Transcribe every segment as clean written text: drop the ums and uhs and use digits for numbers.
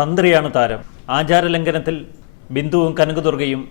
തന്ത്രിയാണ് താരം. ആചാരലംഘനത്തിൽ ബിന്ദുവും കനകദുർഗയും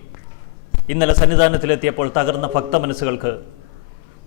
ഇന്നലെ സന്നിധാനത്തിലെത്തിയപ്പോൾ തകർന്ന ഭക്ത മനസ്സുകൾക്ക്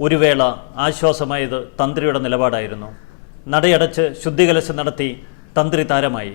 ഒരു വേള ആശ്വാസമായത് തന്ത്രിയുടെ നിലപാടായിരുന്നു. നടയടച്ച് ശുദ്ധികലശം നടത്തി തന്ത്രി താരമായി,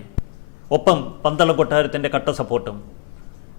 ഒപ്പം പന്തളം കൊട്ടാരത്തിൻ്റെ കട്ട സപ്പോർട്ടും.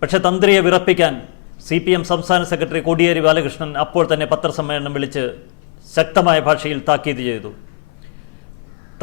പക്ഷേ തന്ത്രിയെ വിറപ്പിക്കാൻ CPM സംസ്ഥാന സെക്രട്ടറി കോടിയേരി ബാലകൃഷ്ണൻ അപ്പോൾ തന്നെ പത്രസമ്മേളനം വിളിച്ച് ശക്തമായ ഭാഷയിൽ താക്കീത് ചെയ്തു.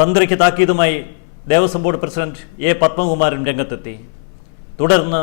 തന്ത്രിക്ക് താക്കീതുമായി Devaswom board president A. Padmakumaran രംഗത്തെത്തി. തുടർന്ന്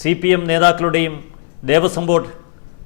CPM നേതാക്കളുടെയും ദേവസ്വം ബോർഡ്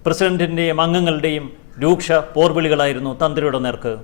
പ്രസിഡന്റിൻ്റെയും അംഗങ്ങളുടെയും രൂക്ഷ പോർവിളികളായിരുന്നു തന്ത്രിയുടെ നേർക്ക്.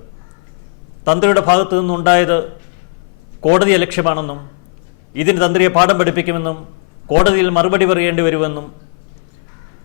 തന്ത്രിയുടെ ഭാഗത്തു നിന്നുണ്ടായത് കോടതിയെ ലക്ഷ്യമാണെന്നും ഇതിന് തന്ത്രിയെ പാഠം പഠിപ്പിക്കുമെന്നും കോടതിയിൽ മറുപടി പറയേണ്ടി വരുമെന്നും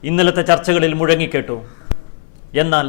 ഇന്നലത്തെ ചർച്ചകളിൽ മുഴങ്ങിക്കേട്ടു. എന്നാൽ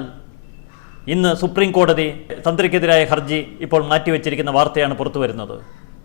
ഇന്ന് സുപ്രീം കോടതി തന്ത്രിക്കെതിരായ ഹർജി ഇപ്പോൾ മാറ്റിവെച്ചിരിക്കുന്ന വാർത്തയാണ് പുറത്തു വരുന്നത്.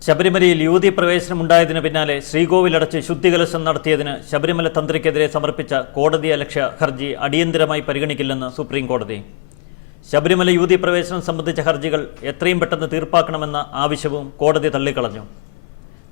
ശബരിമലയിൽ യുവതീ പ്രവേശനം ഉണ്ടായതിന് പിന്നാലെ ശ്രീകോവിലടച്ച് ശുദ്ധികലശം നടത്തിയതിന് ശബരിമല തന്ത്രിക്കെതിരെ സമർപ്പിച്ച കോടതിയലക്ഷ്യ ഹർജി അടിയന്തരമായി പരിഗണിക്കില്ലെന്ന് സുപ്രീം കോടതി. ശബരിമല യുവതീ പ്രവേശനം സംബന്ധിച്ച ഹർജികൾ എത്രയും പെട്ടെന്ന് തീർപ്പാക്കണമെന്ന ആവശ്യവും കോടതി തള്ളിക്കളഞ്ഞു.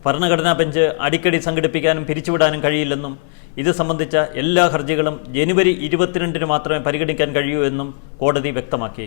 ഭരണഘടനാ ബെഞ്ച് അടിക്കടി സംഘടിപ്പിക്കാനും പിരിച്ചുവിടാനും കഴിയില്ലെന്നും ഇത് സംബന്ധിച്ച എല്ലാ ഹർജികളും ജനുവരി 22 മാത്രമേ പരിഗണിക്കാൻ കഴിയൂ എന്നും കോടതി വ്യക്തമാക്കി.